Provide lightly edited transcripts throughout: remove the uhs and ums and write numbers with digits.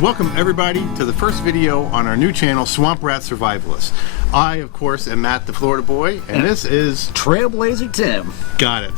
Welcome everybody to the first video on our new channel, Swamp Rat Survivalists. I, of course, am Matt the Florida Boy, and this is Trailblazer Tim. Got it.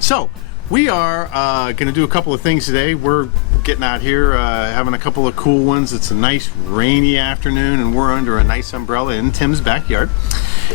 So, we are going to do a couple of things today. We're getting out here, having a couple of cool ones. It's a nice rainy afternoon, and we're under a nice umbrella in Tim's backyard.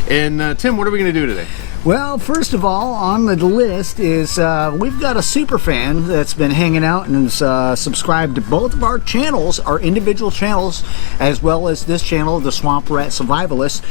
And Tim, what are we going to do today? Well, first of all, on the list is we've got a super fan that's been hanging out and is subscribed to both of our channels, our individual channels, as well as this channel, the Swamp Rat Survivalists.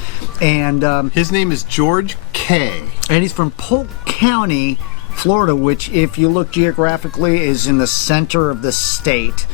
And his name is George K. And he's from Polk County, Florida, which, if you look geographically, is in the center of the state.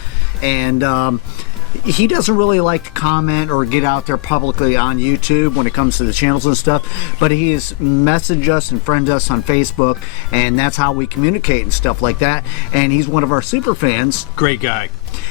And he doesn't really like to comment or get out there publicly on YouTube when it comes to the channels and stuff, but he has messaged us and friended us on Facebook, and that's how we communicate and stuff like that. And he's one of our super fans. Great guy.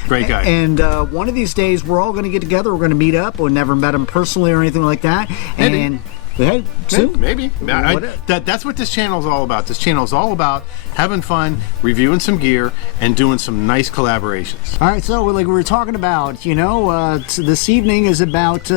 Great guy. And one of these days, we're all going to get together. We're going to meet up. We've never met him personally or anything like that. And hey, soon? Maybe. That's what this channel is all about. This channel is all about having fun, reviewing some gear, and doing some nice collaborations. All right, so like we were talking about, you know, this evening is about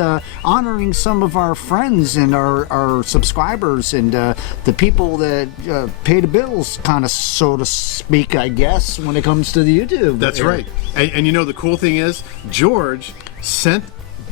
honoring some of our friends and our subscribers and the people that pay the bills, kind of, so to speak, I guess, when it comes to the YouTube. That's right. And you know, the cool thing is, George sent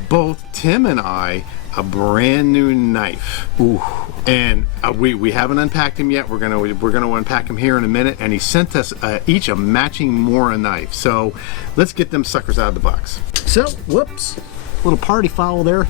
both Tim and I a brand new knife. Ooh. And we haven't unpacked him yet. We're gonna unpack him here in a minute. And he sent us each a matching Mora knife. So let's get them suckers out of the box. So, whoops, little party foul there.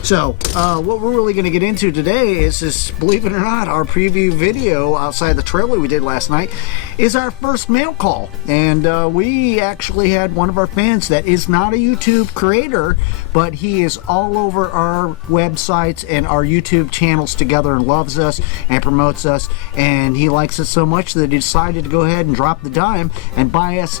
So, what we're really going to get into today is this, believe it or not, our preview video outside the trailer we did last night is our first mail call. And we actually had one of our fans that is not a YouTube creator, but he is all over our websites and our YouTube channels together and loves us and promotes us. And he likes it so much that he decided to go ahead and drop the dime and buy us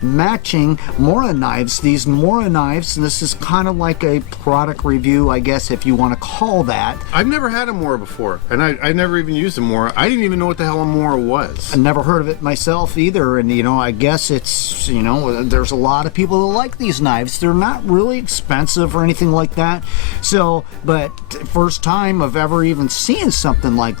matching Mora knives. These Mora knives, and this is kind of like a product review, I guess, if you want to call that. I've never had a Mora before, and I never even used a Mora. I didn't even know what the hell a Mora was. I never heard of it myself either, and you know, I guess it's, you know, there's a lot of people that like these knives. They're not really expensive or anything like that. So, but first time of ever even seeing something like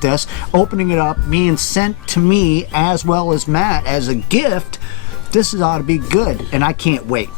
this, opening it up, being sent to me as well as Matt as a gift, this ought to be good, and I can't wait.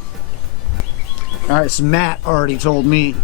All right, so Matt already told me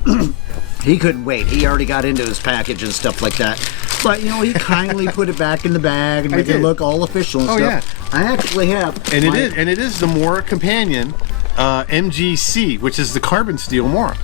he couldn't wait. He already got into his package and stuff like that. But, you know, he kindly put it back in the bag and made it look all official and stuff. Yeah. I actually have. And it is the Mora Companion MGC, which is the carbon steel Mora.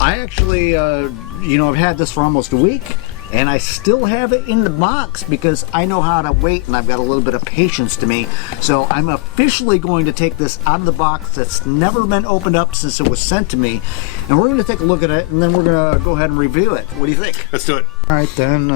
I actually, you know, I've had this for almost a week, and I still have it in the box because I know how to wait, and I've got a little bit of patience to me. So I'm officially going to take this out of the box that's never been opened up since it was sent to me, and we're going to take a look at it, and then we're going to go ahead and review it. What do you think? Let's do it. All right, then,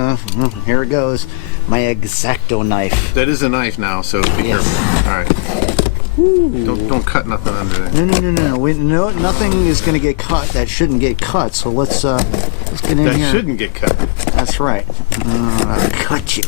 here it goes. My X-Acto knife. That is a knife now, so be careful. All right. Don't cut nothing under there. No. Nothing is going to get cut that shouldn't get cut. So let's get in here. That shouldn't get cut. That's right. I'll cut you.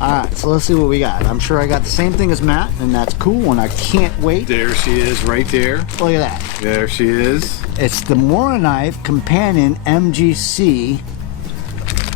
All right. So let's see what we got. I'm sure I got the same thing as Matt, and that's cool. And I can't wait. There she is, right there. Look at that. There she is. It's the Mora Knife Companion MGC.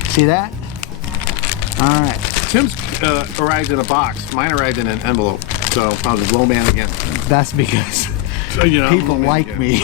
See that? All right. Tim's arrived in a box. Mine arrived in an envelope. So I was a low man again. That's because you know, people like me.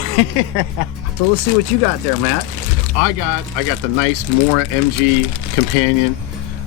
So let's see what you got there, Matt. I got the nice Mora MG Companion.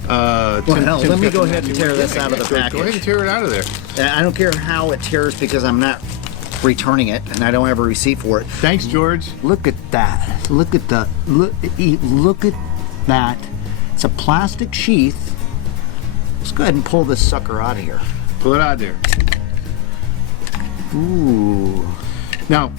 Let me go ahead and tear this out of the package. Go ahead and tear it out of there. I don't care how it tears because I'm not returning it, and I don't have a receipt for it. Thanks, George. Look at that. Look at that. It's a plastic sheath. Let's go ahead and pull this sucker out of here. Pull it out there. Ooh. Now,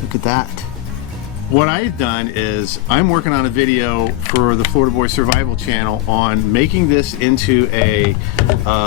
look at that. What I've done is I'm working on a video for the Florida Boy Survival channel on making this into a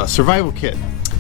survival kit.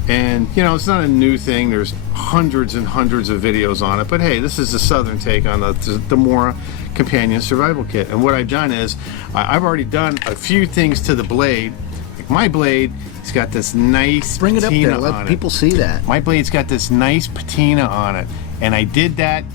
And, you know, it's not a new thing. There's hundreds and hundreds of videos on it. But, hey, this is the southern take on the Mora Companion Survival Kit. And what I've done is I've already done a few things to the blade. Like my blade It's got this nice Bring it up patina there. Let on people see that. My blade's got this nice patina on it, and I did that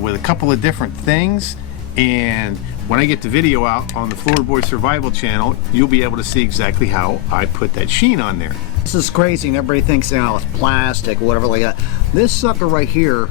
with a couple of different things. And when I get the video out on the Florida Boy Survival channel, you'll be able to see exactly how I put that sheen on there. This is crazy, and everybody thinks, you know, it's plastic, whatever like that. This sucker right here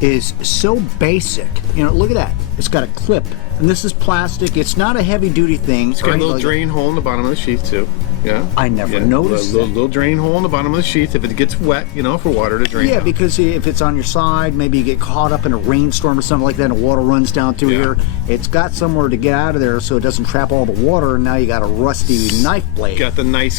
is so basic. You know, look at that. It's got a clip, and this is plastic. It's not a heavy-duty thing. It's got a little drain hole in the bottom of the sheath too. Yeah. I never noticed that. Little drain hole in the bottom of the sheath if it gets wet, you know, for water to drain. Yeah, out. because if it's on your side, maybe you get caught up in a rainstorm or something like that, and water runs down through here. It's got somewhere to get out of there so it doesn't trap all the water, and now you got a rusty knife blade. Got the nice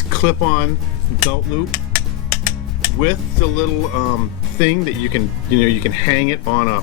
clip-on belt loop with the little thing that you can hang it on a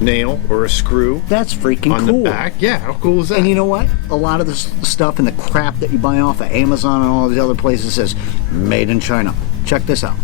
nail or a screw. That's freaking on cool. the back. Yeah, how cool is that? And you know what? A lot of the stuff and the crap that you buy off of Amazon and all these other places says made in China. Check this out.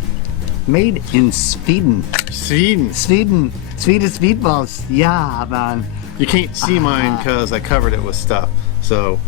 Made in Sweden. Sweden. Swedish meatballs. Yeah, man. You can't see mine because I covered it with stuff. So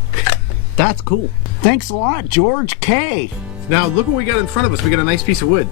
that's cool. Thanks a lot, George K. Now look what we got in front of us. We got a nice piece of wood.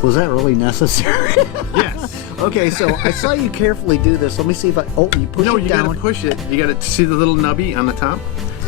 Was that really necessary? Yes. Okay, so I saw you carefully do this. Let me see if I. Oh, you push it down. No, you gotta push it. You gotta see the little nubby on the top.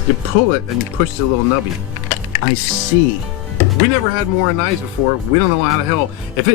You pull it and you push the little nubby. I see. We never had Mora knives before. We don't know how the hell. If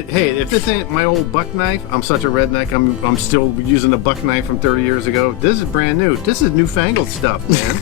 this ain't my old buck knife, I'm such a redneck. I'm still using a buck knife from 30 years ago. This is brand new. This is newfangled stuff, man.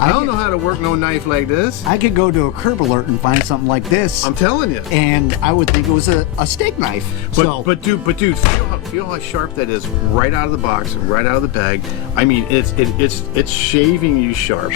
I don't know how to work no knife like this. I could go to a Curb Alert and find something like this. I'm telling you. And I would think it was a steak knife. But dude, feel how sharp that is right out of the box, right out of the bag. I mean, it's shaving you sharp.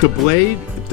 The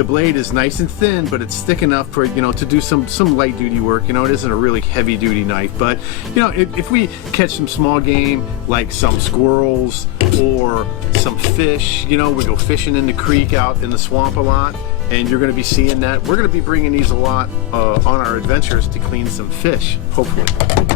blade is nice and thin, but it's thick enough for, you know, to do some light duty work. You know, it isn't a really heavy duty knife, but you know, if we catch some small game like some squirrels or some fish, you know, we go fishing in the creek out in the swamp a lot, and you're going to be seeing that. We're going to be bringing these a lot on our adventures to clean some fish, hopefully.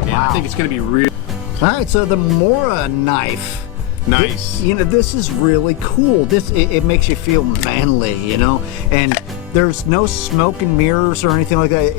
And I think it's going to be real. All right, so the Mora knife. Nice. You know, this is really cool. It makes you feel manly, you know, and there's no smoke and mirrors or anything like that.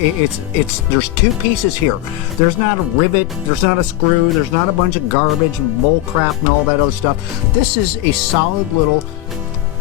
There's two pieces here. There's not a rivet, there's not a screw, there's not a bunch of garbage and bull crap and all that other stuff. This is a solid little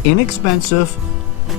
inexpensive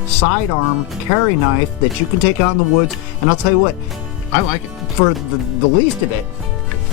sidearm carry knife that you can take out in the woods, and I'll tell you what, I like it. For the least of it,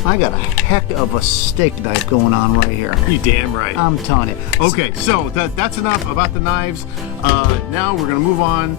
I got a heck of a steak knife going on right here. You damn right. I'm telling you. Okay, so that's enough about the knives. Now we're gonna move on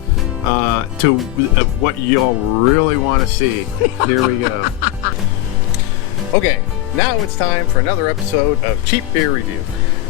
to what y'all really want to see. Here we go. Okay, now it's time for another episode of Cheap Beer Review.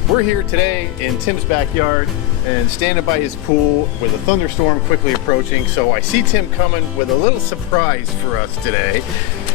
We're here today in Tim's backyard and standing by his pool with a thunderstorm quickly approaching. So I see Tim coming with a little surprise for us today.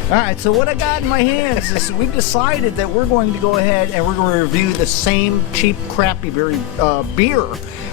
All right, so what I got in my hands is we've decided that we're going to go ahead and we're going to review the same cheap, crappy beer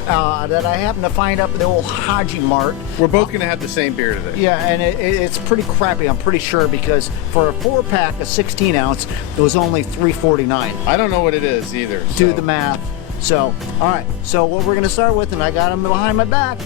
that I happened to find up at the old Haji Mart. We're both going to have the same beer today. Yeah, and it's pretty crappy, I'm pretty sure, because for a 4-pack, a 16 ounce, it was only $3.49. I don't know what it is either. So. Do the math. So, all right, so what we're going to start with, and I got them behind my back.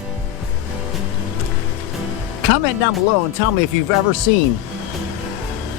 Comment down below and tell me if you've ever seen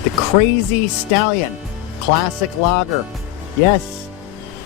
the Crazy Stallion Classic Lager. Yes.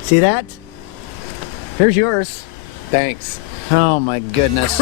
See that? Here's yours. Thanks. Oh my goodness.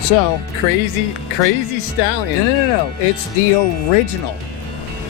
So Crazy Stallion. No. It's the original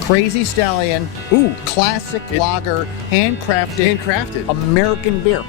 Crazy Stallion. Ooh, classic lager, handcrafted American beer.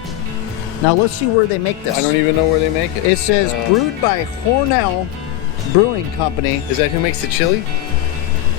Now let's see where they make this. I don't even know where they make it. It says brewed by Hornell Brewing Company. Is that who makes the chili?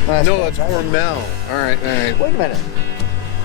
No, it's Hormel. All right. Wait a minute.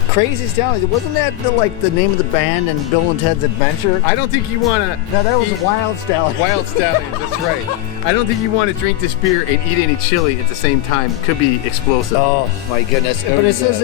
Crazy Stallion. Wasn't that the name of the band in Bill and Ted's Adventure? I don't think you want to... No, that was Wild Stallion. Wild Stallion, that's right. I don't think you want to drink this beer and eat any chili at the same time. Could be explosive. Oh, my goodness. But it says,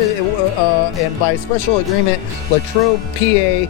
and by special agreement, Latrobe, PA.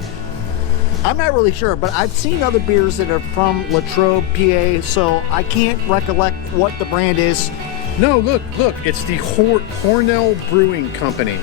I'm not really sure, but I've seen other beers that are from Latrobe, PA, so I can't recollect what the brand is. No, look, it's the Hornell Brewing Company.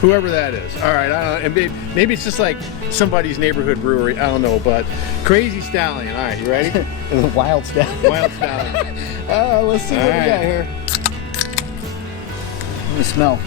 Whoever that is. All right, I don't know. And maybe it's just like somebody's neighborhood brewery. I don't know, but Crazy Stallion. All right, you ready? Wild Stallion. Wild Stallion. Let's see what we got here. Let me smell.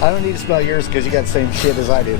I don't need to smell yours because you got the same shit as I do.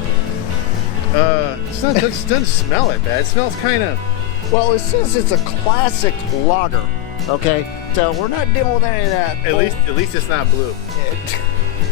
It's not. It doesn't smell it bad. It smells kind of. Well, it says it's a classic lager. Okay, so we're not dealing with any of that. At least it's not blue.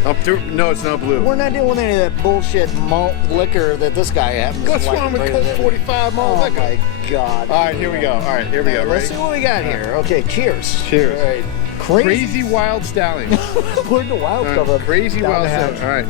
No, it's not blue. We're not dealing with any of that bullshit malt liquor that this guy happens to What's like wrong with to Colt bring. 45 malt liquor? Oh my God. All right, here we go. All right, here we go. Let's Ready? see what we got here. Okay, cheers. Cheers. All right. Crazy Wild Stallion. Where'd the wild All come right, from? Crazy Down Wild the hatch. Stallion.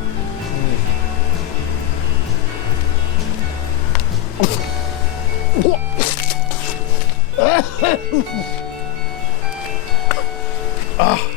All right.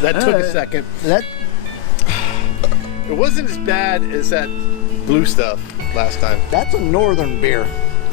That took a second. That It wasn't as bad as that blue stuff last time. That's a northern beer.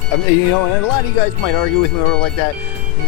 I mean, you know, and a lot of you guys might argue with me or like that.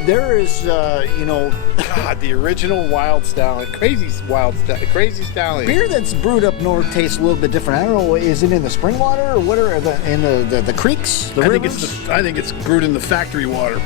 There is, you know, God, the original Wild Stallion, Crazy Stallion. beer that's brewed up north tastes a little bit different. I don't know, is it in the spring water or what are in the creeks, the rivers? I think it's brewed in the factory water.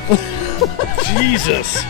Jesus,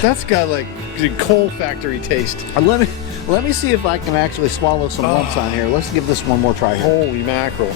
that's got like the coal factory taste. Let me see if I can actually swallow some lumps on here. Let's give this one more try here. Holy mackerel.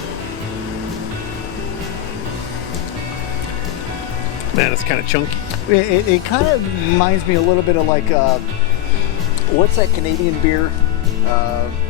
Man, it's kind of chunky. It kind of reminds me a little bit of like, what's that Canadian beer?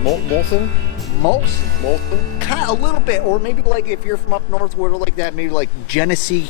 Molson? Molson? Kind of a little bit, or maybe like if you're from up north, where like that, maybe like Genesee,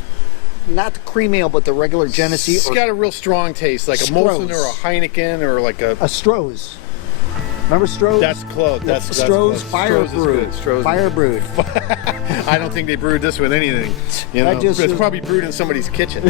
not the cream ale, but the regular Genesee. It's got a real strong taste, like a Molson or a Heineken or like a Stroh's. Remember Stroh's? That's close. That's Stroh's close. Fire Stroh's is Brewed. good. Stroh's Fire Brewed. I don't think they brewed this with anything. You know, it's probably brewed in somebody's kitchen.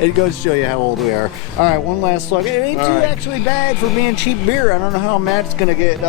It goes to show you how old we are. All right, one last look. It ain't too actually bad for being cheap beer. I don't know how Matt's gonna get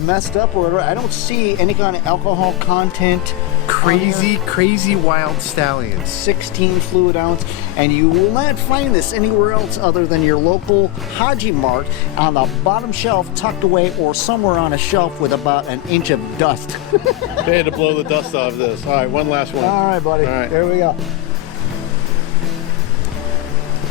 messed up or whatever. I don't see any kind of alcohol content. Crazy Wild Stallion. 16 fluid ounce, and you will not find this anywhere else other than your local Haji Mart on the bottom shelf, tucked away, or somewhere on a shelf with about an inch of dust. They had to blow the dust off this. All right, one last one. All right, buddy. All right. There we go.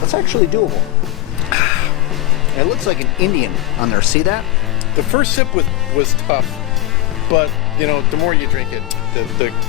That's actually doable. It looks like an Indian on there. See that? The first sip was tough, but you know, the more you drink it,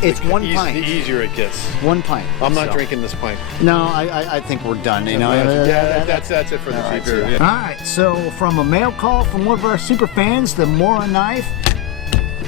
It's one pint. The easier it gets. One pint. I'm not drinking this pint. No, I think we're done. You know. Yeah, that's it for the cheap beer. All right. So from a mail call from one of our super fans, the Morakniv,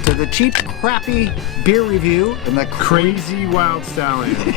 to the cheap, crappy beer review and the Crazy Wild Stallion.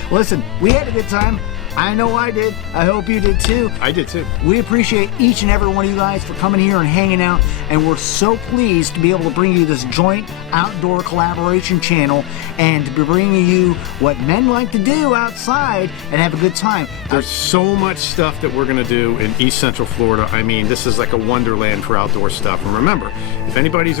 Listen, we had a good time. I know I did. I hope you did too. I did too. We appreciate each and every one of you guys for coming here and hanging out, and we're so pleased to be able to bring you this joint outdoor collaboration channel and to be bringing you what men like to do outside and have a good time. There's so much stuff that we're going to do in East Central Florida. I mean, this is like a wonderland for outdoor stuff. And remember, if anybody's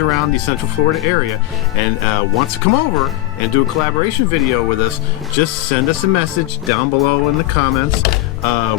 around the Central Florida area and wants to come over and do a collaboration video with us, just send us a message down below in the comments.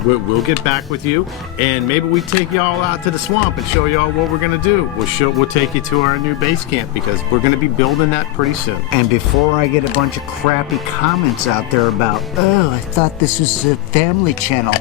We'll get back with you, and maybe we take y'all out to the swamp and show y'all what we're gonna do. We'll take you to our new base camp because we're gonna be building that pretty soon. And before I get a bunch of crappy comments out there about, oh, I thought this was a family channel,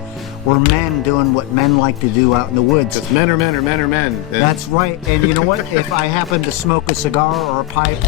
we're men doing what men like to do out in the woods. Because men are men are men are men. That's right. And you know what? If I happen to smoke a cigar or a pipe,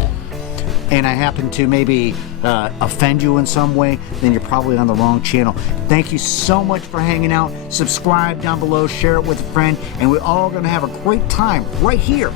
and I happen to maybe offend you in some way, then you're probably on the wrong channel. Thank you so much for hanging out. Subscribe down below, share it with a friend, and we're all going to have a great time right here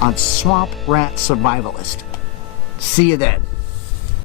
on Swamp Rat Survivalist. See you then.